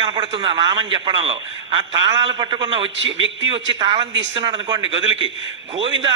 కనపడుతుంది ఆ నామం చెప్పడంలో. ఆ తాళాలు పట్టుకున్న వ్యక్తి వచ్చి తాళం తీస్తున్నాడు అనుకోండి గదులకి, గోవింద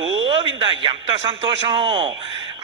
గోవింద, ఎంత సంతోషం!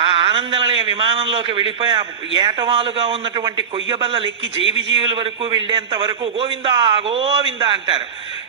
ఆ ఆనందనిలయ విమానంలోకి వెళ్ళిపోయి ఆ ఏటవాలుగా ఉన్నటువంటి కొయ్యబల్లలు ఎక్కి జీవిజీవుల వరకు వెళ్ళేంత వరకు గోవింద గోవింద అంటారు.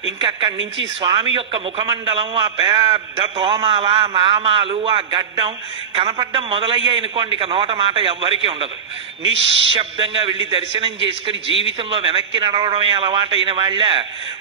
ఇంకక్కడి నుంచి స్వామి యొక్క ముఖమండలం, ఆ పెద్ద తోమాల, నామాలు, ఆ గడ్డం కనపడ్డం మొదలయ్యాయి అనుకోండి, ఇక నోట మాట ఎవ్వరికీ ఉండదు. నిశ్శబ్దంగా వెళ్ళి దర్శనం చేసుకుని జీవితంలో వెనక్కి నడవడమే అలవాటైన వాళ్ళ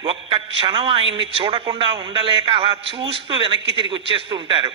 ఒక్క క్షణం ఆయన్ని చూడకుండా ఉండలేక అలా చూస్తూ వెనక్కి తిరిగి వచ్చేస్తూ ఉంటారు.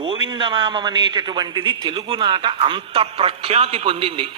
గోవిందనామం అనేటటువంటిది తెలుగునాట అంత ప్రఖ్యాతి పొందింది.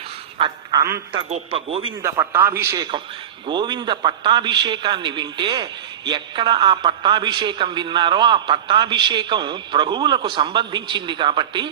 అంత గొప్ప గోవింద పట్టాభిషేకం. గోవింద పట్టాభిషేకాన్ని వింటే ఎక్కడ ఆ పట్టాభిషేకం విన్నారో ఆ పట్టాభిషేకం ప్రభువులకు సంబంధించింది కాబట్టి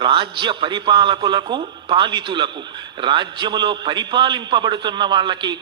రాజ్య పరిపాలకులకు, పాలితులకు, రాజ్యములో పరిపాలింపబడుతున్న వాళ్ళకి